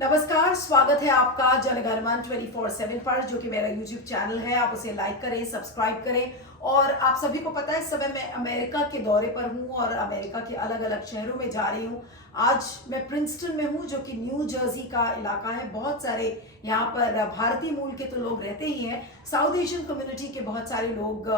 नमस्कार, स्वागत है आपका जनगणमन 24/7 पर, जो कि मेरा यूट्यूब चैनल है। आप उसे लाइक करें, सब्सक्राइब करें। और आप सभी को पता है, इस समय मैं अमेरिका के दौरे पर हूं और अमेरिका के अलग अलग शहरों में जा रही हूं। आज मैं प्रिंसटन में हूं, जो कि न्यू जर्सी का इलाका है। बहुत सारे यहाँ पर भारतीय मूल के तो लोग रहते ही हैं, साउथ एशियन कम्युनिटी के बहुत सारे लोग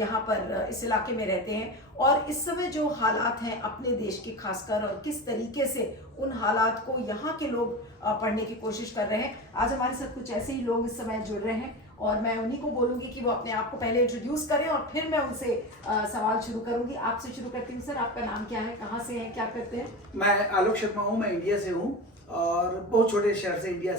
यहाँ पर इस इलाके में रहते हैं। और इस समय जो हालात हैं अपने देश के खासकर, और किस तरीके से उन हालात को यहाँ के लोग पढ़ने की कोशिश कर रहे हैं। आज हमारे साथ कुछ ऐसे ही लोग इस समय जुड़ रहे हैं और मैं उन्हीं को बोलूंगी कि वो अपने आप को पहले इंट्रोड्यूस करें और फिर मैं उनसे सवाल शुरू करूंगी। आपसे शुरू करती हूँ। सर, आपका नाम क्या है, कहाँ से हैं, क्या करते हैं? मैं आलोक शर्मा हूँ। मैं इंडिया से हूँ और बहुत छोटे शहर से, इंडिया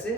से।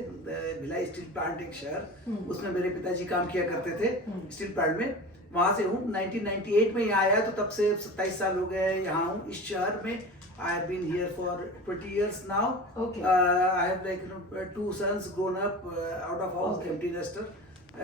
भिलाई स्टील प्लांट एक शहर, उसमें मेरे पिताजी काम किया करते थे स्टील प्लांट में। वहाँ से हूँ। 1998 में यहाँ आया, तो तब से 27 साल हो गए यहाँ हूँ इस शहर में। I have been here for 20 years now. Okay. I have two sons grown up out of house, Okay. empty nester,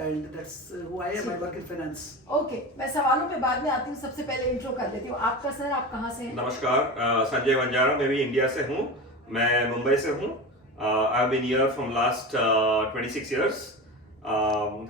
and that's who I am. I work in finance. Okay, मैं सवालों पे बाद में आती हूँ। सबसे पहले इंट्रो कर देती हूँ आपका। सर, आप कहाँ से हैं? नमस्कार, संजय वंजारा। मैं भी इंडिया से हूँ। मैं मुंबई से हूँ। I have been here from last 26 years.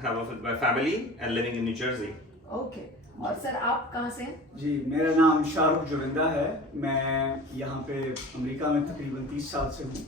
Have my family and living in New Jersey. Okay, और सर आप कहाँ से हैं? जी, मेरा नाम शाहरुख जोविंदा है। मैं यहाँ पे अमेरिका में तकरीबन 30 साल से हूँ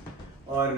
और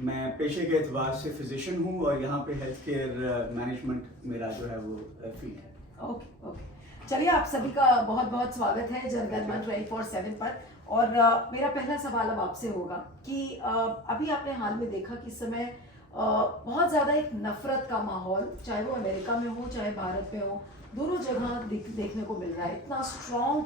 मैं पेशे के एतबार से फिजिशियन हूँ और यहाँ पे हेल्थ केयर मैनेजमेंट मेरा जो है वो फील्ड है। ओके ओके, चलिए, आप सभी का बहुत बहुत स्वागत है जनगणमन 24/7 पर। और मेरा पहला सवाल अब आपसे होगा कि अभी आपने हाल में देखा कि इस समय बहुत ज़्यादा एक नफरत का माहौल, चाहे वो अमेरिका में हो चाहे भारत में हो, दोनों जगह देखने को मिल रहा है। इतना स्ट्रॉन्ग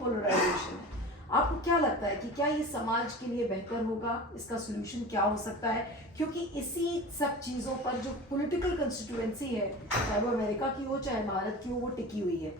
पोलराइजेशन है। आपको क्या लगता है कि क्या ये समाज के लिए बेहतर होगा? इसका सोल्यूशन क्या हो सकता है? क्योंकि इसी सब चीज़ों पर जो पॉलिटिकल कंस्टिट्यूएंसी है, चाहे वो अमेरिका की हो चाहे भारत की हो, वो टिकी हुई है।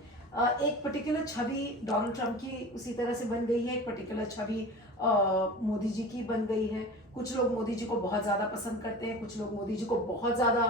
एक पर्टिकुलर छवि डोनाल्ड ट्रंप की उसी तरह से बन गई है, एक पर्टिकुलर छवि मोदी जी की बन गई है। कुछ लोग मोदी जी को बहुत ज़्यादा पसंद करते हैं, कुछ लोग मोदी जी को बहुत ज़्यादा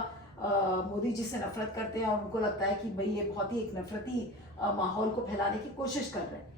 मोदी जी से नफरत करते हैं और उनको लगता है कि भाई ये बहुत ही एक नफरती माहौल को फैलाने की कोशिश कर रहे हैं।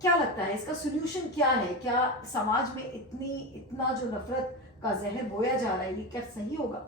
क्या लगता है इसका सोल्यूशन क्या है? क्या समाज में इतना जो नफरत का जहर बोया जा रहा है, ये क्या सही होगा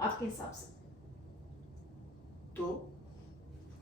आपके हिसाब से? तो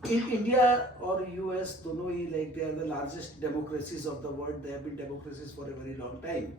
in India or US, दोनों ही they are the largest democracies of the world. They have been democracies for a very long time.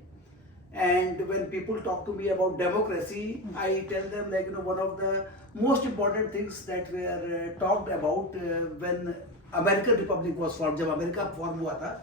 And when people talk to me about democracy, I tell them one of the most important things that were talked about when American Republic was formed. जब America form हुआ था,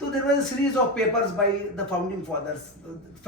तो there was a series of papers by the founding fathers,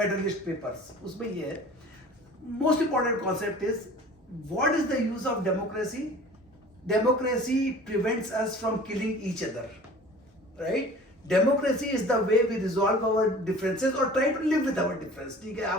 Federalist papers. उसमें ये है, most important concept is, what is the use of democracy? Democracy prevents us from killing each other, right? Democracy is the way we resolve our differences or try to live with our difference. ठीक है,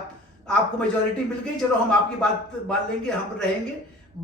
आपको majority मिल गई, चलो हम आपकी बात मान लेंगे, हम रहेंगे,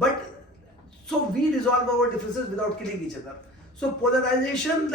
but so we resolve our differences without killing each other. So polarization,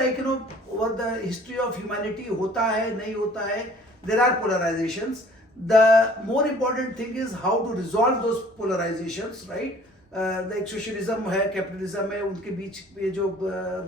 over the history of humanity, होता है, नहीं होता है, there are polarizations. The more important thing is how to resolve those polarizations, right? Like socialism है, capitalism है, उनके बीच में जो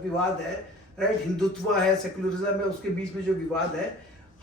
विवाद है, राइट? हिंदुत्व है, सेकुलरिज्म है, उसके बीच में जो विवाद है,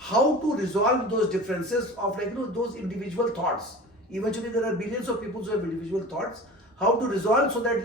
how to resolve those differences of those individual thoughts. Eventually there are billions of peoples who have individual thoughts. How to resolve so that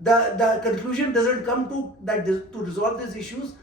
the conclusion doesn't come to that to resolve these issues.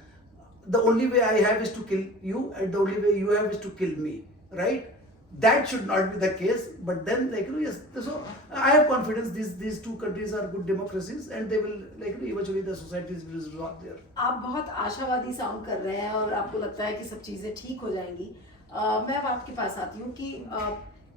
The only way I have is to kill you, and the only way you have is to kill me, right? That should not be the case, but then yes, so I have confidence these two countries are good democracies and they will eventually the societies will resolve there. आप बहुत आशावादी sound कर रहे हैं और आपको लगता है कि सब चीजें ठीक हो जाएंगी। मैं अब आपके पास आती हूँ कि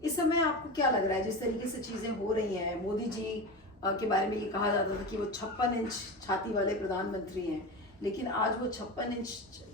इस समय आपको क्या लग रहा है, जिस तरीके से चीजें हो रही हैं? मोदी जी के बारे में ये कहा जाता था कि वो 56 इंच छाती वाले प्रधानमंत्री हैं, लेकिन आज वो 56 इंच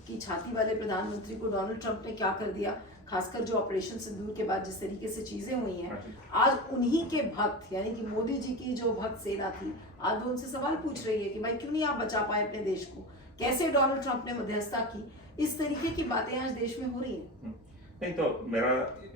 की छाती वाले प्रधानमंत्री को डोनाल्ड ट्रंप ने क्या कर दिया? खासकर जो ऑपरेशन सिंदूर के बाद जिस तरीके से चीजें हुई हैं, आज उन्हीं के भक्त यानी कि मोदी जी की जो भक्त सेना थी, आज वो उनसे सवाल पूछ रही है कि भाई क्यों नहीं आप बचा पाए अपने देश को? कैसे डोनाल्ड ट्रंप ने मध्यस्थता की? इस तरीके की बातें आज देश में हो रही हैं। नहीं, तो मेरा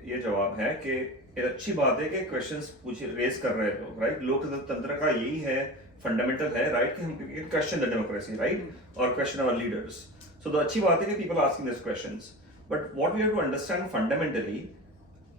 ये जवाब है कि ये अच्छी बात है कि क्वेश्चंस रेज कर रहे हो, राइट? लोकतंत्र का यही है, फंडामेंटल है, राइट, कि हम क्वेश्चन द डेमोक्रेसी, राइट, और क्वेश्चन आवर लीडर्स. सो तो अच्छी बात है कि people asking this questions. But what we have to understand fundamentally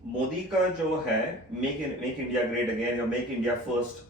Modi का जो है मेक इंडिया ग्रेट अगेन या make India first,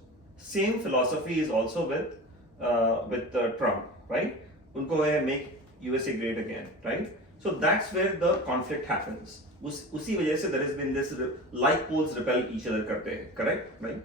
same philosophy is also with Trump, right? उनको है make USA great again, right? So that's where the conflict happens. उसी वजह से there has been this like poles repel each other करते हैं, correct, right?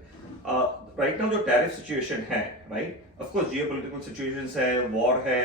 Right now जो tariff situation है, right, of course geopolitical situations है, war है,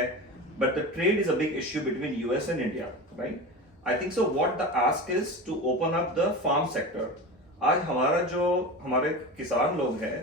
but the trade is a big issue between US and India, right? I think so what the ask is to open up the farm sector. आज हमारे किसान लोग हैं,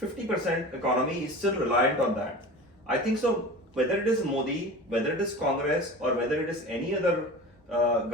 50% economy is still reliant on that. I think so whether it is Modi, whether it is Congress or whether it is any other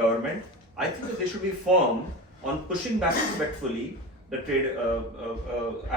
government, I think that they should be firm on pushing back respectfully the trade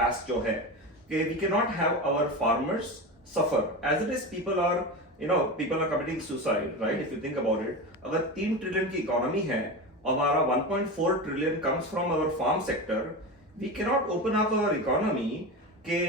ask जो है कि we cannot have our farmers suffer. As it is, people are committing suicide, right? If you think about it, अगर 3 trillion की economy है और हमारा 1.4 trillion comes from our farm sector, we cannot open up our economy के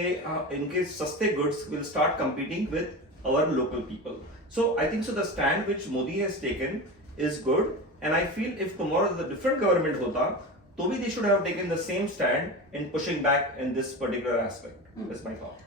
इनके सस्ते goods will start competing with our local people. So I think so the stand which Modi has taken is good, and I feel if tomorrow the different government होता तो भी they should have taken the same stand in pushing back in this particular aspect. That's my thought.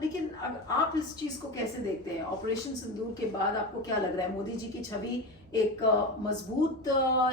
लेकिन अब आप इस चीज को कैसे देखते हैं? ऑपरेशन सिंदूर के बाद आपको क्या लग रहा है? मोदी जी की छवि एक मजबूत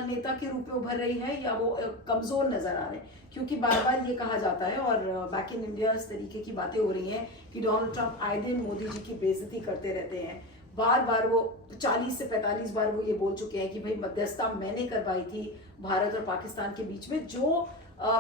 नेता के रूप में उभर रही है या वो कमजोर नजर आ रहे हैं? क्योंकि बार बार ये कहा जाता है और बैक इन इंडिया इस तरीके की बातें हो रही हैं कि डोनाल्ड ट्रंप आए दिन मोदी जी की बेइज्जती करते रहते हैं. बार बार वो 40 से 45 बार वो ये बोल चुके हैं कि भाई मध्यस्थता मैंने करवाई थी भारत और पाकिस्तान के बीच में, जो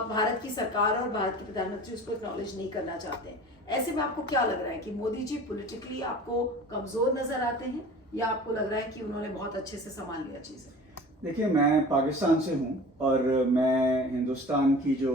भारत की सरकार और भारत के प्रधानमंत्री उसको एक्नॉलेज नहीं करना चाहते हैं. ऐसे में आपको क्या लग रहा है कि मोदी जी पॉलिटिकली आपको कमजोर नजर आते हैं या आपको लग रहा है कि उन्होंने बहुत अच्छे से संभाल लिया चीजें? देखिए, मैं पाकिस्तान से हूँ और मैं हिंदुस्तान की जो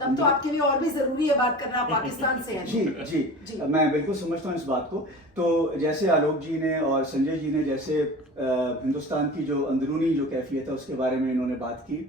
तब तो आपके लिए और भी जरूरी है बात करना, पाकिस्तान से है. जी, मैं बिल्कुल समझता हूँ इस बात को. तो जैसे आलोक जी ने और संजय जी ने जैसे हिंदुस्तान की जो अंदरूनी जो कैफियत है उसके बारे में इन्होंने बात की,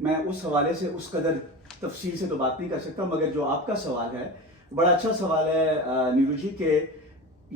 मैं उस हवाले से उस कदर तफसील से तो बात नहीं कर सकता, मगर जो आपका सवाल है बड़ा अच्छा सवाल है नीरू जी के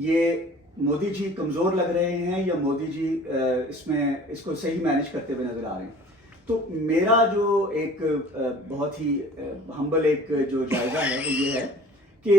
ये मोदी जी कमज़ोर लग रहे हैं या मोदी जी इसको सही मैनेज करते हुए नज़र आ रहे हैं. तो मेरा जो एक बहुत ही हम्बल एक जो जायज़ा है वो ये है कि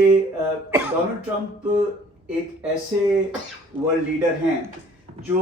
डोनाल्ड ट्रंप एक ऐसे वर्ल्ड लीडर हैं जो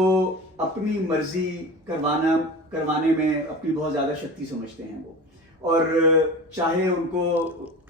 अपनी मर्जी करवाने में अपनी बहुत ज़्यादा शक्ति समझते हैं वो, और चाहे उनको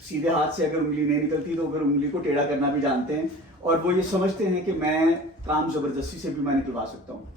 सीधे हाथ से अगर उंगली नहीं निकलती तो फिर उंगली को टेढ़ा करना भी जानते हैं, और वो ये समझते हैं कि मैं काम ज़बरदस्ती से भी मैं निकलवा सकता हूँ.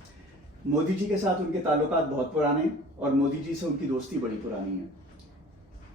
मोदी जी के साथ उनके ताल्लुकात बहुत पुराने हैं और मोदी जी से उनकी दोस्ती बड़ी पुरानी है.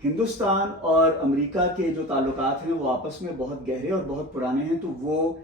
हिंदुस्तान और अमेरिका के जो ताल्लुकात हैं वो आपस में बहुत गहरे और बहुत पुराने हैं, तो वो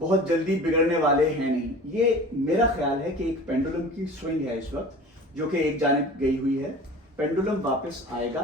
बहुत जल्दी बिगड़ने वाले हैं नहीं. ये मेरा ख्याल है कि एक पेंडुलम की स्विंग है इस वक्त जो कि एक जानिब गई हुई है. पेंडुलम वापस आएगा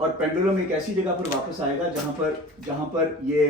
और पेंडुलम एक ऐसी जगह पर वापस आएगा जहां पर ये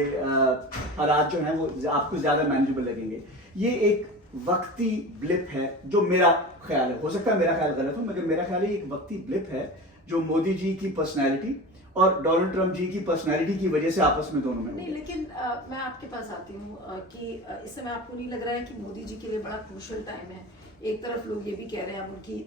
हालात जो हैं वो आपको ज़्यादा मैनेजेबल लगेंगे. ये एक वक्ती ब्लिप है जो मेरा ख्याल है, हो सकता है मेरा ख्याल गलत हो, मगर मेरा ख्याल है एक वक्ती ब्लिप है जो मोदी जी की पर्सनैलिटी और डोनाल्ड ट्रंप जी की पर्सनैलिटी की वजह से आपस में दोनों में नहीं. लेकिन मैं आपके पास आती हूँ कि इस समय आपको नहीं लग रहा है कि मोदी जी के लिए बड़ा क्रूशल टाइम है? एक तरफ लोग ये भी कह रहे हैं अब उनकी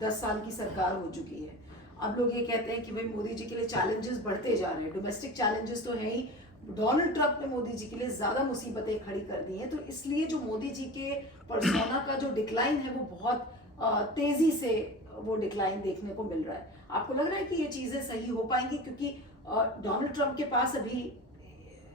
10 साल की सरकार हो चुकी है, अब लोग ये कहते हैं कि भाई मोदी जी के लिए चैलेंजेस बढ़ते जा रहे हैं. डोमेस्टिक चैलेंजेस तो है ही, डोनाल्ड ट्रंप ने मोदी जी के लिए ज्यादा मुसीबतें खड़ी कर दी हैं, तो इसलिए जो मोदी जी के पर्सोना का जो डिक्लाइन है वो बहुत तेजी से वो डिक्लाइन देखने को मिल रहा है. आपको लग रहा है कि ये चीजें सही हो पाएंगी? क्योंकि डोनाल्ड ट्रंप के पास अभी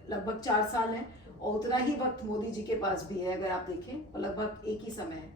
लगभग 4 साल है और उतना ही वक्त मोदी जी के पास भी है अगर आप देखें, और लगभग एक ही समय है.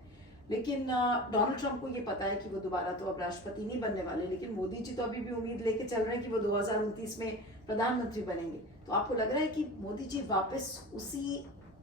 लेकिन डोनाल्ड ट्रंप को ये पता है कि वो दोबारा तो अब राष्ट्रपति नहीं बनने वाले, लेकिन मोदी जी तो अभी भी उम्मीद लेके चल रहे हैं कि वो 2029 में प्रधानमंत्री बनेंगे. तो आपको लग रहा है कि मोदी जी वापस उसी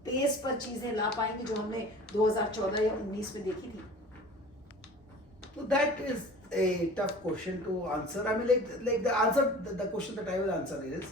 पेस पर चीजें ला पाएंगे जो हमने 2014 या 19 में देखी थी? So that is a tough question to answer. I mean, like the question that I will answer is,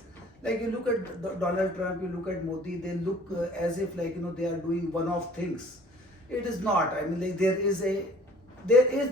like, you look at Donald Trump, you look at Modi, they look as if like they are doing one-off things. It is not. I mean, like there is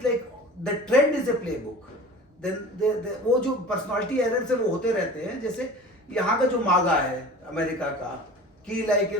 like the trend is a playbook. Then वो जो personality errors है वो होते रहते हैं. जैसे यहाँ का जो मागा है अमेरिका का कि like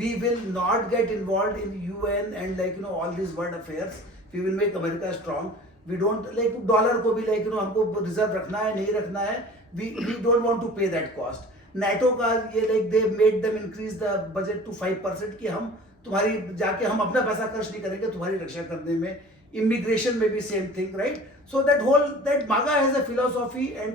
we will not get involved in UN and like all these world affairs. We will make America strong. We don't like dollar को भी लाइक हमको रिजर्व रखना है नहीं रखना है, we don't want to pay that cost. NATO का ये like they made them increase the budget to 5% कि हम तुम्हारी जाके हम अपना पैसा खर्च नहीं करेंगे तुम्हारी रक्षा करने में। इमिग्रेशन में भी same thing, right? So that MAGA has a philosophy and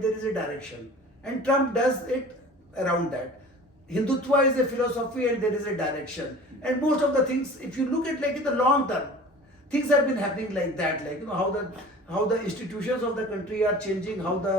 there is a direction and Trump does it around that. Hindutva is a philosophy and there is a direction, and most of the things, if you look at like in the long term, things have been happening like that, like how the institutions of the country are changing, how the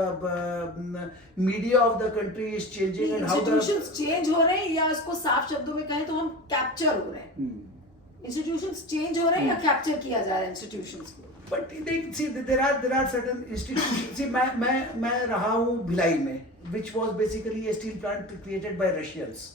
media of the country is changing, and how the institutions change हो रहे हैं, या इसको साफ शब्दों में कहें तो हम कैप्चर हो रहे हैं। इंस्टीट्यूशंस चेंज हो रहे हैं या कैप्चर किया जा रहा है इंस्टीट्यूशंस को? But see, there are certain institutions. See, मैं रहा हूँ भिलाई में, which was basically a steel plant created by Russians,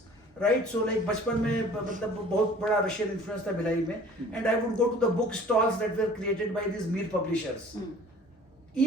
right? So like बचपन में मतलब बहुत बड़ा Russian influence था भिलाई में, and I would go to the book stalls that were created by these Mir publishers.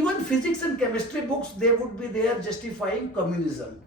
Even physics and chemistry books, they would be there justifying communism,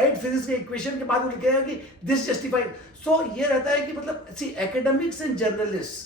right? Physics के equation के बाद वो लिखेगा कि this justified. So ये रहता है कि मतलब see, academics and journalists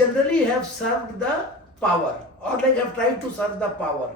generally have served the power or like have tried to serve the power,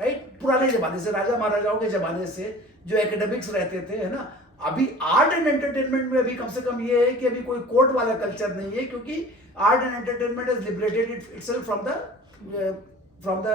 right? पुराने जमाने से, राजा महाराजाओं के जमाने से जो एकेडमिक्स रहते थे, है ना? अभी आर्ट एंड एंटरटेनमेंट में अभी कम से कम ये है कि अभी कोई कोर्ट वाला कल्चर नहीं है, क्योंकि art and entertainment has liberated itself from the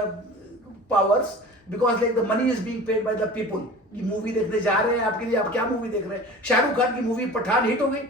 powers, because like the money is being paid by the people. कि मूवी देखने जा रहे हैं, आपके लिए आप क्या मूवी देख रहे हैं? शाहरुख खान की मूवी पठान हिट हो गई,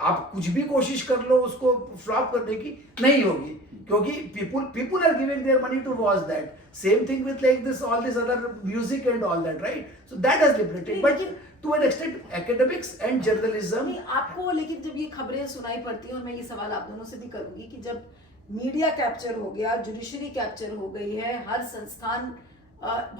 आप कुछ भी कोशिश कर लो उसको फ्लॉप करने की, नहीं होगी, क्योंकि people are giving their money to watch that. Same thing with like this all this other music and all that, right? So that has liberated, but to an extent academics and journalism. नहीं, आपको लेकिन जब ये खबरें सुनाई पड़ती हैं, और मैं ये सवाल आप दोनों से भी करूंगी कि जब मीडिया कैप्चर हो गया, जुडिशरी कैप्चर हो गई है, हर संस्थान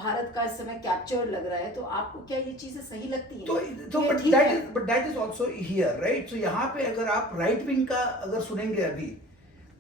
भारत का इस समय कैप्चर लग रहा है, तो आपको क्या ये चीजें सही लगती हैं? तो but that is also here, right? So यहाँ पे अगर आप राइट विंग का अगर सुनेंगे अभी,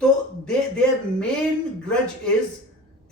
तो their main grudge is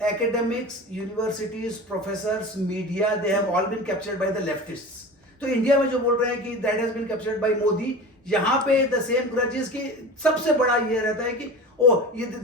academics, universities, professors, media, they have all been captured by the leftists. तो इंडिया में जो बोल रहे हैं कि that has been captured by Modi, यहाँ पे the same grudge is कि सबसे बड़ा ये रहता है कि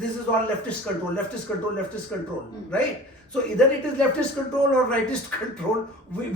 this is all leftist control, right? So either it is leftist control or rightist control,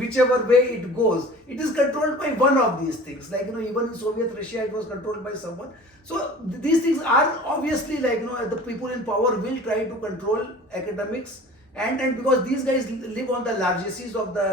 whichever way it goes, it is controlled by one of these things. Like even in Soviet Russia, it was controlled by someone. So these things are obviously like the people in power will try to control academics, and because these guys live on the largesses of the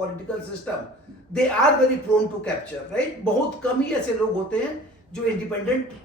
political system, they are very prone to capture, right? बहुत कम ही ऐसे लोग होते हैं जो independent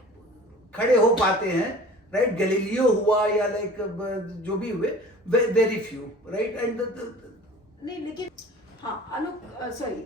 खड़े हो पाते हैं, right? गैलीलियो हुआ या like जो भी हुए, very few, right? And नहीं, लेकिन हाँ आलोक, सॉरी,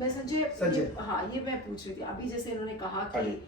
मैं संजय, हाँ ये मैं पूछ रही थी अभी, जैसे इन्होंने कहा कि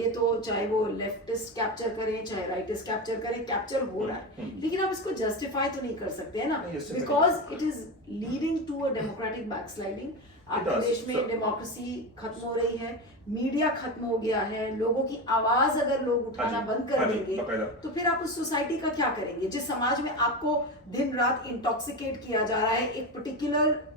ये तो चाहे वो लेफ्टिस्ट कैप्चर करें चाहे राइटिस्ट कैप्चर करें, कैप्चर हो रहा है, लेकिन आप इसको जस्टिफाई तो नहीं कर सकते है ना, because it is leading to a democratic backsliding. आपके देश में डेमोक्रेसी खत्म हो रही है, मीडिया खत्म हो गया है, लोगों की आवाज अगर लोग उठाना बंद कर देंगे तो फिर आप उस सोसाइटी का क्या करेंगे, जिस समाज में आपको दिन रात इंटॉक्सिकेट किया जा रहा है एक पर्टिकुलर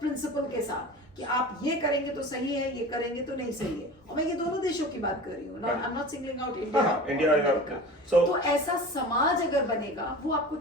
प्रिंसिपल के साथ कि आप ये करेंगे तो सही है, ये करेंगे तो नहीं सही है। और मैं ये दोनों देशों की बात कर रही हूँ, I am not singling out India. तो ऐसा समाज अगर बनेगा वो आपको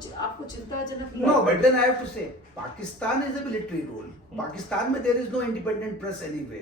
चिंताजनक नहीं? No, but then I have to say, Pakistan is a military rule. Pakistan में there is no independent press anyway.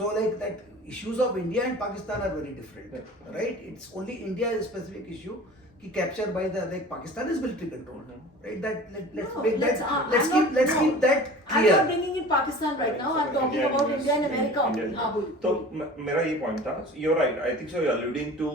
So like that issues of India and Pakistan are very different, right? It's only India is a specific issue. कि captured by the like Pakistan is military control, right? That let's keep that clear. I'm not bringing in Pakistan right now. I'm talking about India and America only. हाँ बोलिए। तो मेरा ये point था, you're right. I think so. You're alluding to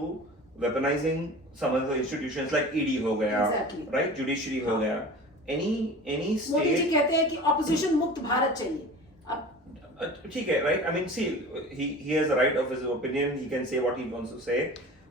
weaponizing some of the institutions like ED हो गया, right? Judiciary हो गया. Any state. मोदी जी कहते हैं कि opposition मुक्त भारत चाहिए। अब ठीक है, right? I mean, see, he has the right of his opinion. He can say what he wants to say.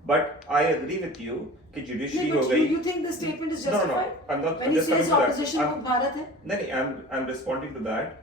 But I agree with you कि judiciary हो गई. You think the statement is justified? No, I'm not. When he says opposition मुक्त भारत है? नहीं, I'm responding to that.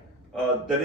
There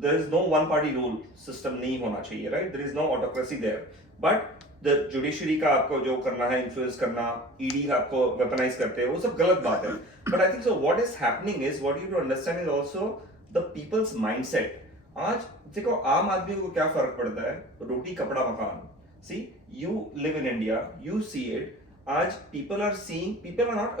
is no one party rule system नहीं होना चाहिए, right? There is no autocracy there. But the judiciary का आपको जो करना है, influence करना, ED आपको weaponize करते हैं, वो सब गलत बात है. But I think so. What is happening is what you have to understand is also the people's mindset. आज देखो आम आदमी को क्या फर्क पड़ता है, रोटी कपड़ा मकान. See, you live in India, you see it. आज people are not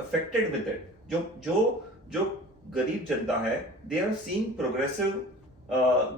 affected with it. जो गरीब जनता है, they are seeing progressive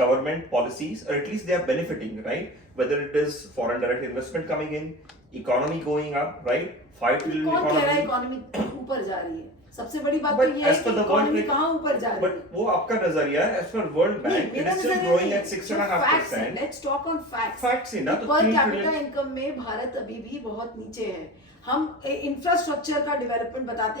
government policies, or at least they are benefiting, right? Whether it is foreign direct investment coming in, economy going up, right? 5 trillion कौन कह रहा है economy. Economy ऊपर जा रही है? सबसे बड़ी बात तो But ये है as कि per the इकोनॉमी World कहाँ ऊपर जा रही है? But वो आपका नजरिया है. As per World Bank, it is still growing at 6.5%. Let's talk on facts. Facts ही ना, तो पर 3 कैपिटा trillion. इनकम में भारत अभी भी बहुत नीचे है। हम इंफ्रास्ट्रक्चर का डेवलपमेंट बताते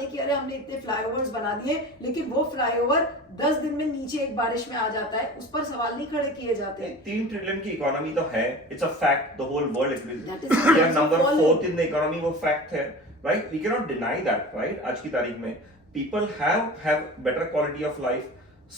हैं कि अरे हमने इतने फ्लाईओवर्स बना दिए, लेकिन वो फ्लाईओवर 10 दिन में नीचे एक बारिश में आ जाता है, उस पर सवाल नहीं खड़े किए जाते। 3 ट्रिलियन की इकोनॉमी तो है. It's a fact. The whole world agrees. That is We are number follow. 4th in the economy. वो fact है, right? We cannot deny that, right? आज की तारीख में people have better quality of life.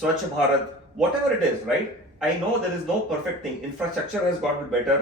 Swachh Bharat, whatever it is, right? I know there is no perfect thing. Infrastructure has gotten better.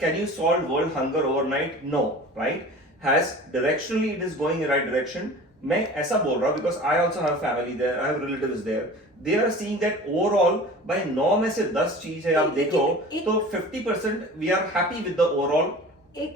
Can you solve world hunger overnight? No, right? Has directionally it is going in right direction. मैं ऐसा बोल रहा हूँ because I also have family there, I have relatives there. They are seeing that overall by 9 में से 10 चीज है आप देखो तो 50% we are happी with the overall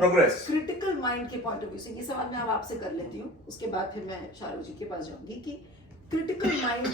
progress. Critical mind के पॉइंट ऑफ व्यू से ये सवाल मैं अब आपसे कर लेती हूँ, उसके बाद फिर मैं शाहरुख जी के पास जाऊंगी कि क्रिटिकल माइंड,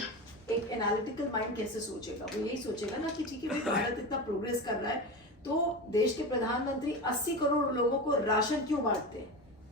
एक एनालिटिकल माइंड कैसे सोचेगा? वो यही सोचेगा ना कि ठीक है भाई भारत इतना प्रोग्रेस कर रहा है तो देश के प्रधानमंत्री 80 करोड़ लोगों को राशन क्यों बांटते हैं?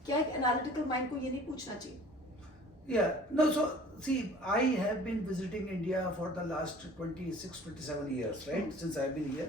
क्या एक एनालिटिकल माइंड को ये नहीं पूछना चाहिए? Yeah, no, so see, I have been visiting India for the last 26-27 years, right? Since I've been here.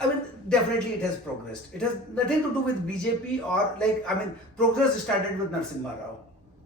I mean, definitely it has progressed. It has nothing to do with BJP or like, I mean, progress started with Narasimha Rao,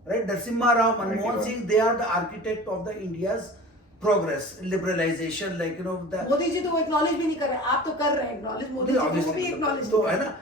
right? Narasimha Rao, Manmohan Singh, they are the architect of the India's progress, liberalization, like, you know, the... Modi ji तो वो acknowledge भी नहीं कर रहे, आप तो कर रहे हैं एक्नॉलेज, मोदी जी तो वो भी एक्नॉलेज तो है ना,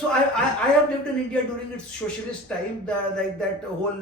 so I have lived in India during its socialist time, like that whole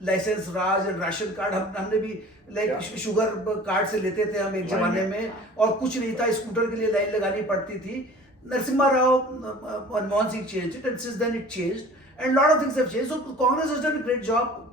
license Raj and ration card हमने भी like शुगर कार्ड से लेते थे हम एक जमाने में, और कुछ नहीं था, स्कूटर के लिए लाइन लगानी पड़ती थी. Narasimha Rao, Manmohan Singh changed it, and since then it changed, and a lot of things have changed. So Congress has done a great job.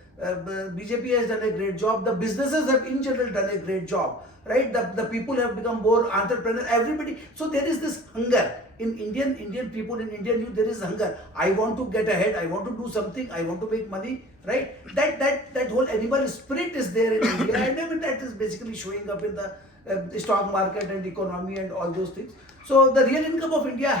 BJP has done a great job. The businesses have in general done a great job, right? The people have become more entrepreneurial. Everybody. So there is this hunger in Indian people, in Indian youth. There is hunger. I want to get ahead. I want to do something. I want to make money, right? That whole animal spirit is there in India, and I mean, that is basically showing up in the stock market and economy and all those things. So the real income of India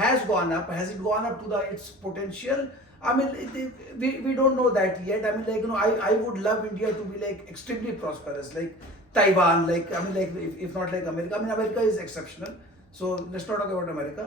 has gone up. Has it gone up to its potential? I mean, we don't know that yet. I mean, like, you know, I would love India to be like extremely prosperous, like Taiwan, like, I mean, like, if not like America. I mean, America is exceptional. So let's not talk about America.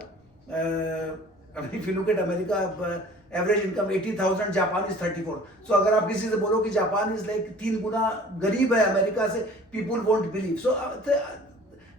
I mean, if you look at America, average income 80,000, Japan is 34. So अगर आप किसी से बोलो कि Japan is like 3 गुना गरीब है America से, people won't believe. So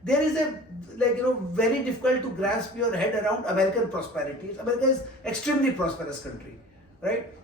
there is a, like, you know, very difficult to grasp your head around American prosperity. America is extremely prosperous country, right?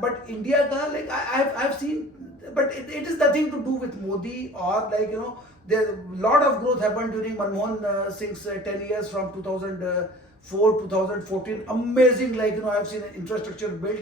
But India ka, like, I've seen, but it is nothing to do with Modi or, like, you know, there a lot of growth happened during Manmohan Singh's 10 years from 2004 2014. Amazing, like, you know, I've seen infrastructure built.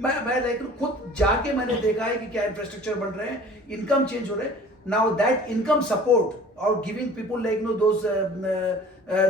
मैं like खुद जाके मैंने देखा है कि क्या infrastructure बन रहे हैं, income change हो रहे हैं. Now that income support or giving people, like, you know, those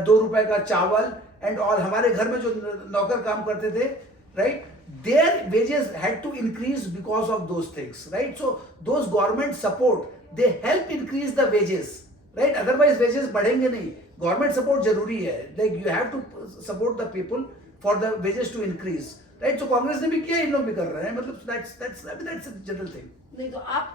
2 रुपए का चावल and all, हमारे घर में जो नौकर काम करते थे, right, their wages had to increase because of those things, right? So those government support, they help increase the wages, right? Otherwise wages बढ़ेंगे नहीं. Government support जरूरी है, like you have to support the people for the wages to increase, right? So Congress ने भी किया, इन लोग भी कर रहे हैं, मतलब that's a general thing. नहीं तो आप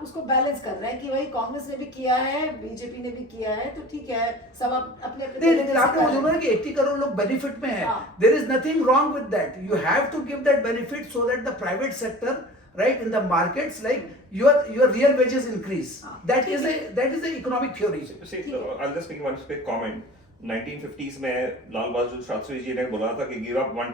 उसको बैलेंस कर रहे हैं कि भाई कांग्रेस ने भी किया है, बीजेपी ने भी किया है, तो ठीक है, सब अपने नहीं, आपने मुझे बोला कि 80 करोड़ लोग बेनिफिट में हैं. There is nothing wrong with that. You have to give that benefit so that the private sector, right, in the markets, like, your real wages increase. That is a economic theory. See, I'll just make one quick comment. 1950s में लाल बहादुर शास्त्री जी ने बोला था कि give up one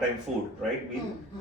time food, right?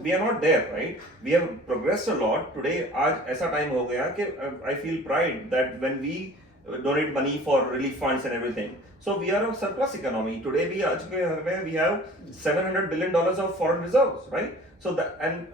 We are not there, right? We have progressed a lot. Today आज ऐसा time हो गया कि I feel pride that when we donate money for relief funds and everything, so we are a surplus economy. Today we have $700 billion of foreign reserves, right? So that, and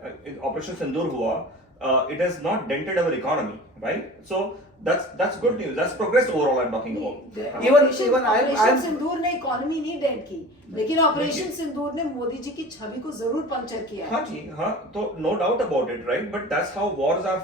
Operation Sindoor हुआ, it has not dented our economy, right? So that's good news. That's progress overall I'm talking about. Even operation I'm सिंदूर ने economy नहीं dent की, लेकिन operation सिंदूर ने मोदी जी की छवि को जरूर puncture किया है। हाँ जी, हाँ, तो no doubt about it, right? But that's how wars are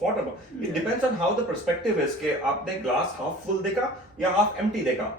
fought about. It depends on how the perspective is कि आपने glass half full देखा या half empty देखा.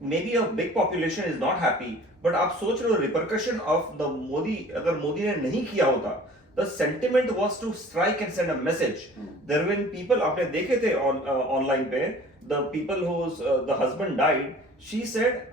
Maybe a big population is not happy, but आप सोच रहे हो repercussion of the Modi, अगर मोदी ने नहीं किया होता, the sentiment was to strike and send a message. There were people, आपने देखे थे online पे, the people whose the husband died, she said,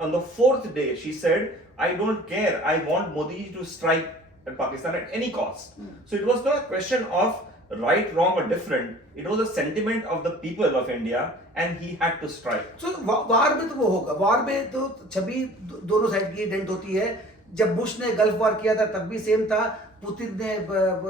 on the 4th day, she said, I don't care, I want Modi to strike at Pakistan at any cost. So it was not a question of right, wrong or different, it was a sentiment of the people of India and he had to strike. So वार में तो वो होगा, वार में तो छवि दोनों side की dent होती है। जब बुश ने गल्फ वॉर किया था तब भी सेम था, पुतिन ने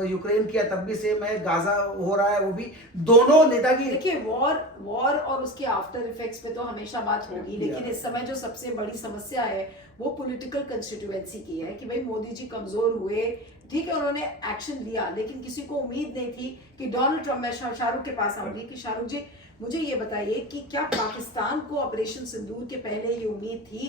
यूक्रेन किया तब भी सेम है, गाजा हो रहा है वो भी, दोनों नेतागिरी। देखिए वॉर और उसके आफ्टर इफेक्ट्स पे तो हमेशा बात होगी, लेकिन इस समय जो सबसे बड़ी समस्या है वो पॉलिटिकल कंस्टिट्यूएंसी की है कि भाई मोदी जी कमजोर हुए, ठीक है उन्होंने एक्शन लिया, लेकिन किसी को उम्मीद नहीं थी कि डोनाल्ड ट्रम्प, मैं शाहरुख के पास आऊंगी कि शाहरुख जी मुझे ये बताइए कि क्या पाकिस्तान को ऑपरेशन सिंदूर के पहले ये उम्मीद थी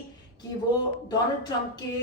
कि वो डोनाल्ड ट्रम्प के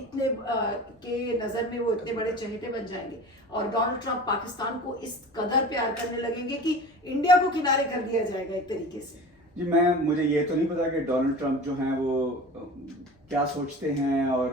इतने के नज़र में वो इतने बड़े चहेते बन जाएंगे और डोनाल्ड ट्रम्प पाकिस्तान को इस कदर प्यार करने लगेंगे कि इंडिया को किनारे कर दिया जाएगा एक तरीके से? जी मुझे ये तो नहीं पता कि डोनाल्ड ट्रम्प जो हैं वो क्या सोचते हैं और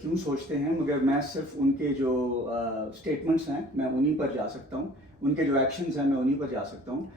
क्यों सोचते हैं, मगर मैं सिर्फ उनके जो स्टेटमेंट्स हैं मैं उन्हीं पर जा सकता हूँ, उनके जो एक्शंस हैं मैं उन्हीं पर जा सकता हूँ।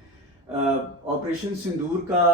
ऑपरेशन सिंदूर का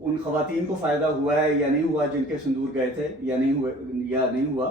उन खवातीन को फ़ायदा हुआ है या नहीं हुआ जिनके सिंदूर गए थे या नहीं हुआ,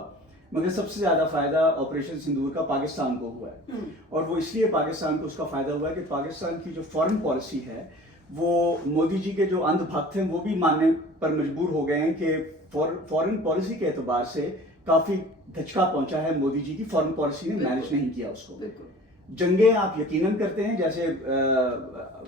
मगर सबसे ज़्यादा फ़ायदा ऑपरेशन सिंदूर का पाकिस्तान को हुआ है। और वो इसलिए पाकिस्तान को उसका फ़ायदा हुआ है कि पाकिस्तान की जो फॉरेन पॉलिसी है वो मोदी जी के जो अंधभक्त हैं वो भी मानने पर मजबूर हो गए हैं कि फॉरेन पॉलिसी के एतबार से काफ़ी धचका पहुंचा है, मोदी जी की फॉरेन पॉलिसी ने मैनेज नहीं किया उसको। जंगें आप यकीनन करते हैं, जैसे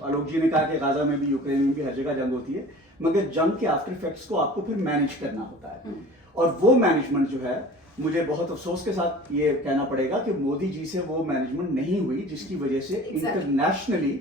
आलोक जी ने कहा कि गाजा में भी यूक्रेन में भी हर जगह जंग होती है, मगर जंग के आफ्टर इफेक्ट्स को आपको फिर मैनेज करना होता है। और वो मैनेजमेंट जो है, मुझे बहुत अफसोस के साथ ये कहना पड़ेगा कि मोदी जी से वो मैनेजमेंट नहीं हुई, जिसकी वजह से इंटरनेशनली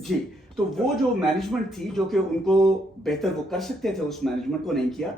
जी, तो वो जो मैनेजमेंट थी जो कि उनको बेहतर वो कर सकते थे, उस मैनेजमेंट को नहीं किया।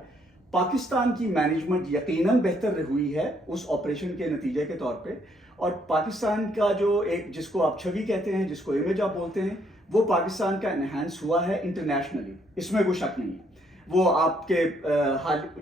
पाकिस्तान की मैनेजमेंट यकीनन बेहतर हुई है उस ऑपरेशन के नतीजे के तौर पे, और पाकिस्तान का जो एक जिसको आप छवि कहते हैं, जिसको इमेज आप बोलते हैं, वो पाकिस्तान का एनहांस हुआ है इंटरनेशनली, इसमें कोई शक नहीं है। वो आपके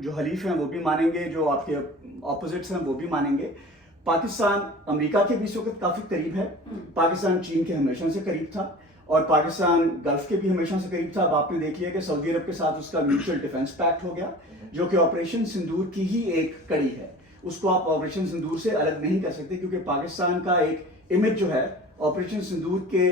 जो हलीफ हैं वो भी मानेंगे, जो आपके ऑपोजिट्स हैं वो भी मानेंगे। पाकिस्तान अमेरिका के भी इस वक्त काफ़ी करीब है, पाकिस्तान चीन के हमेशा से करीब था, और पाकिस्तान गल्फ के भी हमेशा से करीब था। अब आपने देख लिया कि सऊदी अरब के साथ उसका म्यूचुअल डिफेंस पैक्ट हो गया, जो कि ऑपरेशन सिंदूर की ही एक कड़ी है। उसको आप ऑपरेशन सिंदूर से अलग नहीं कर सकते, क्योंकि पाकिस्तान का एक इमेज जो है ऑपरेशन सिंदूर के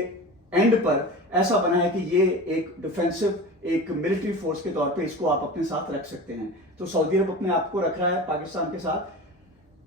एंड पर ऐसा बना है कि ये एक डिफेंसिव, एक मिलिट्री फोर्स के तौर पे इसको आप अपने साथ रख सकते हैं। तो सऊदी अरब अपने आप को रख रहा है पाकिस्तान के साथ।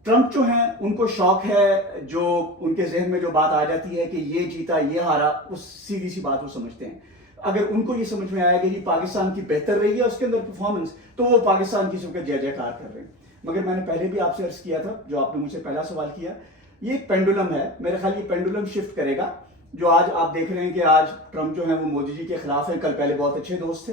ट्रंप जो हैं उनको शौक है, जो उनके जहन में जो बात आ जाती है कि ये जीता ये हारा, उस सीधी सी बात वो समझते हैं। अगर उनको ये समझ में आया कि पाकिस्तान की बेहतर रही है उसके अंदर परफॉर्मेंस, तो वो पाकिस्तान की सबके जय जयकार कर रहे हैं। मगर मैंने पहले भी आपसे अर्ज किया था, जो आपने मुझसे पहला सवाल किया, ये एक पेंडुलम है। मेरे ख्याल ये पेंडुलम शिफ्ट करेगा। जो आज आप देख रहे हैं कि आज ट्रंप जो है वो मोदी जी के खिलाफ है, कल पहले बहुत अच्छे दोस्त थे,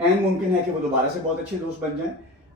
एन मुमकिन है कि वो दोबारा से बहुत अच्छे दोस्त बन जाएं।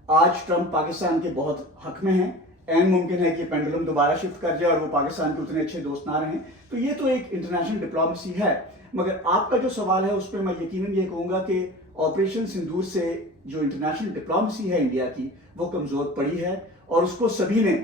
आज ट्रंप पाकिस्तान के बहुत हक में हैं, एन मुमकिन है कि पेंडुलम दोबारा शिफ्ट कर जाए और वो पाकिस्तान के उतने अच्छे दोस्त ना रहें। तो ये तो एक इंटरनेशनल डिप्लोमेसी है। मगर आपका जो सवाल है उस पर मैं यकीनन ये कहूँगा कि ऑपरेशन सिंदूर से जो इंटरनेशनल डिप्लोमेसी है इंडिया की, वो कमज़ोर पड़ी है, और उसको सभी ने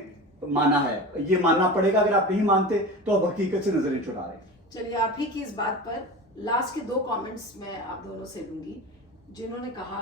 माना है। ये मानना पड़ेगा, अगर आप नहीं मानते तो आप हकीकत से नजरें चुरा रहे हैं। चलिए, आप ही की इस बात पर लास्ट के 2 कमेंट्स मैं आप दोनों से लूंगी। जिन्होंने कहा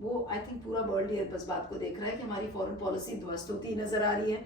वो आई थिंक पूरा वर्ल्ड ये बस बात को देख रहा है कि हमारी फॉरेन पॉलिसी ध्वस्त होती नजर आ रही है।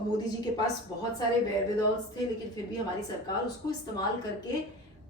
मोदी जी के पास बहुत सारे वेयरविदॉल्स थे, लेकिन फिर भी हमारी सरकार उसको इस्तेमाल करके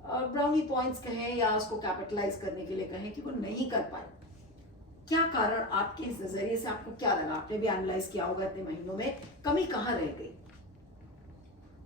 ब्राउनी पॉइंट्स कहें या उसको कैपिटलाइज करने के लिए कहें कि वो नहीं कर पाए। क्या कारण, आपके इस नजरिए से आपको क्या लगा? आपने भी एनालाइज किया होगा इतने महीनों में, कमी कहाँ रह गई?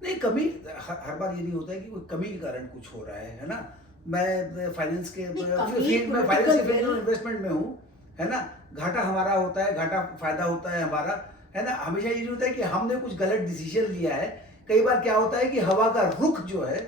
नहीं, कमी हर बार ये नहीं होता है कि कोई कमी के कारण कुछ हो रहा है ना। मैं फाइनेंस के फील्ड में, इन्वेस्टमेंट में हूँ, है ना। घाटा हमारा होता है, घाटा फायदा होता है हमारा, है ना, हमेशा ये होता है कि हमने कुछ गलत डिसीजन लिया है। कई बार क्या होता है कि हवा का रुख जो है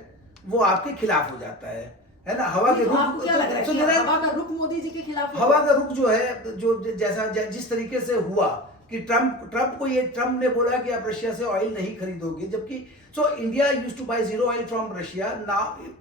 वो आपके खिलाफ हो जाता है ना, हवा के तो रुख। आपको क्या लग रहा है तो कि मेरा हवा का रुख मोदी जी के खिलाफ है? हवा का रुख जो है, जो जैसा जिस तरीके से हुआ कि ट्रम्प ने बोला कि आप रशिया से ऑयल नहीं खरीदोगे, जबकि so India used to buy zero oil from Russia now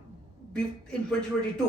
in 2022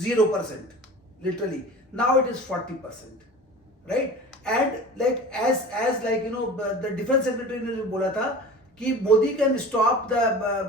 0%, literally now it is 40%, right? And like as like you know the defense secretary ने जो बोला था कि Modi can stop the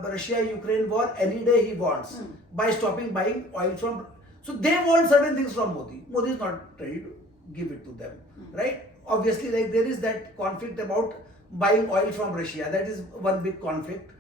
Russia Ukraine war any day he wants by stopping buying oil from, so they want certain things from Modi is not ready to give it to them, right? Obviously like there is that conflict about buying oil from Russia, that is one big conflict.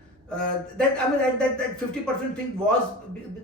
That I mean that 50% thing was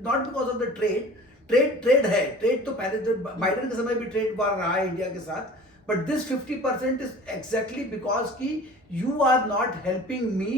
not because of the trade है, trade तो पहले तो Biden के समय भी trade war रहा है India के साथ, but this 50% is exactly because कि you are not helping me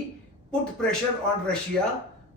put pressure on Russia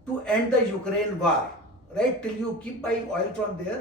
to end the Ukraine war, right, till you keep buying oil from there,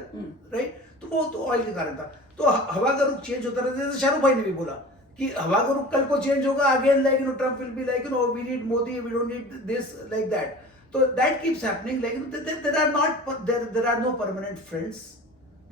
right. तो वो तो oil के कारण था। तो हवा का रुख चेंज होता रहता है, जैसे शाहरुख भाई ने भी बोला कि हवा का रुख कल को चेंज होगा, again like Trump will be like we need Modi, we don't need this, like that. So that keeps happening. Like there are no permanent friends.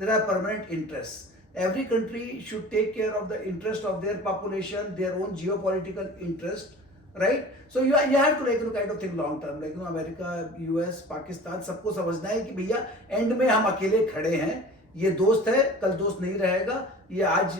There are permanent interests. Every country should take care of the interest of their population, their own geopolitical interest, right? So you have to kind of think long term. Like America, US, Pakistan, सबको समझना है कि भैया and में हम अकेले खड़े हैं, ये दोस्त है, कल दोस्त नहीं रहेगा, ये आज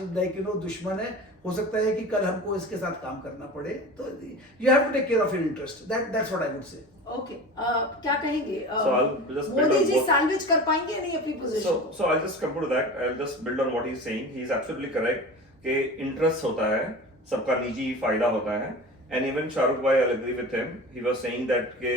दुश्मन है, हो सकता है कि कल हमको इसके साथ काम करना पड़े। तो you have to take care of your interest. That's what I would say. Okay, क्या कहेंगे? So I'll just build Modi on ji what- salvage कर पाएंगे या नहीं अपनी पोजीशन को? So I'll just come to that. I'll just build on what he's saying. He's absolutely correct कि interest होता है, सबका निजी फायदा होता है, and even शाहरुख भाई, I'll agree with him. He was saying that कि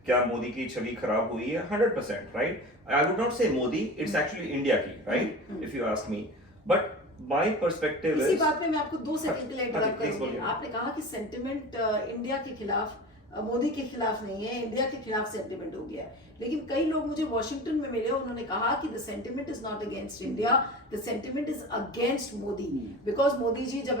क्या मोदी की छवि खराब हुई है? 100%, right? I would not say Modi, it's actually India की, right? If you ask me, but my perspective इसी is, बात में मैं आपको 2 सेकंड के लिए हाँ, इंटरप्ट please करूंगी। बोलिए। आपने कहा कि सेंटिमेंट इंडिया के खिलाफ, मोदी के खिलाफ नहीं है, इंडिया के खिलाफ सेंटिमेंट हो गया है। लेकिन कई लोग मुझे वॉशिंगटन में मिले, उन्होंने कहा कि the sentiment is not against India, the sentiment is against Modi, because Modi ji जब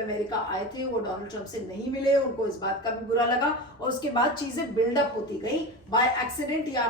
अमेरिका आए थे वो डोनाल्ड ट्रंप से नहीं मिले, उनको इस बात का भी बुरा लगा, और उसके बाद चीजें बिल्डअप होती गई बाय एक्सीडेंट, या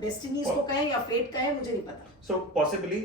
डेस्टिनीज को कहें या फेट कहें, मुझे नहीं पता। so possibly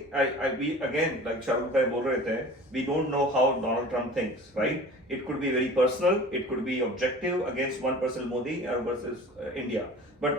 we again, like Shahrukh भाई बोल रहे थे, we don't know how Donald Trump thinks, right? It could be very personal, it could be objective against one person Modi or versus India, but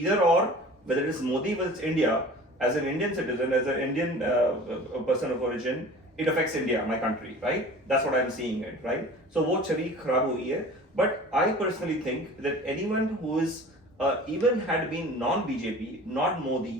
either or, whether it is Modi versus India, as an Indian citizen, as an Indian person of origin, it affects India, my country, right? That's what I'm seeing it, right? So वो छवि खराब हुई है, but I personally think that anyone who is even had been non-BJP, not Modi,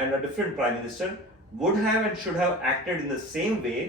and a different prime minister would have and should have acted in the same way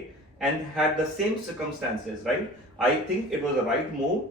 and had the same circumstances, right? I think it was the right move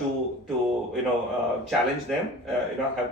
to challenge them,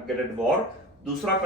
get at war. दूसरा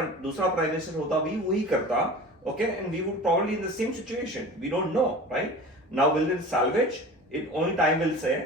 prime minister होता भी वही करता, okay, and we would probably in the same situation. We don't know, right? Now will it salvage? It only time will say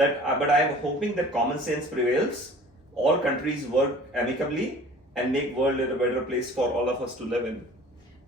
that, but I am hoping that common sense prevails. All countries work amicably and make world a better place for all of us to live in.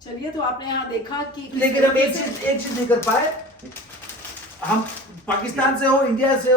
चलिए, तो आपने यहाँ देखा कि लेकिन हम एक चीज नहीं कर पाए, हम पाकिस्तान से हो, इंडिया से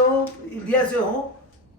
हो,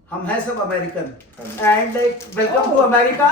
हम हैं सब American, and like welcome to America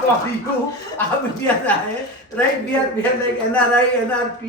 for you. आप इंडिया से आए, right, we are like NRI, NRP,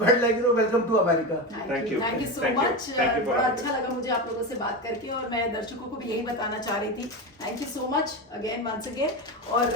but like welcome to America. Thank you. Thank you so Thank you. Much. Thank you for बड़ा having अच्छा us. लगा मुझे आप लोगों से बात करके, और मैं दर्शकों को भी यही बताना चाह रही थी, thank you so much again once again. और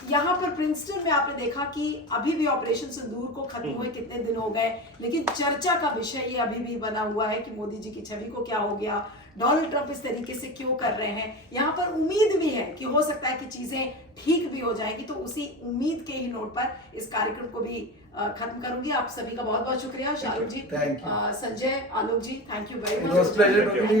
यहाँ पर प्रिंसटन में आपने देखा कि अभी भी ऑपरेशन सिंदूर को खत्म हुए कितने दिन हो गए, लेकिन चर्चा का विषय ये अभी भी बना हुआ है कि मोदी जी की छवि को क्या हो गया, डोनाल्ड ट्रंप इस तरीके से क्यों कर रहे हैं। यहाँ पर उम्मीद भी है कि हो सकता है कि चीजें ठीक भी हो जाएंगी, तो उसी उम्मीद के ही नोट पर इस कार्यक्रम को भी खत्म करूंगी। आप सभी का बहुत बहुत शुक्रिया, Shahrukh ji, Thank you. Sanjay, Alok ji, thank you very It was much. pleasure talking to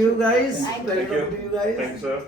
you guys. Thank you. Pleasure talking to you guys. Thank you, sir.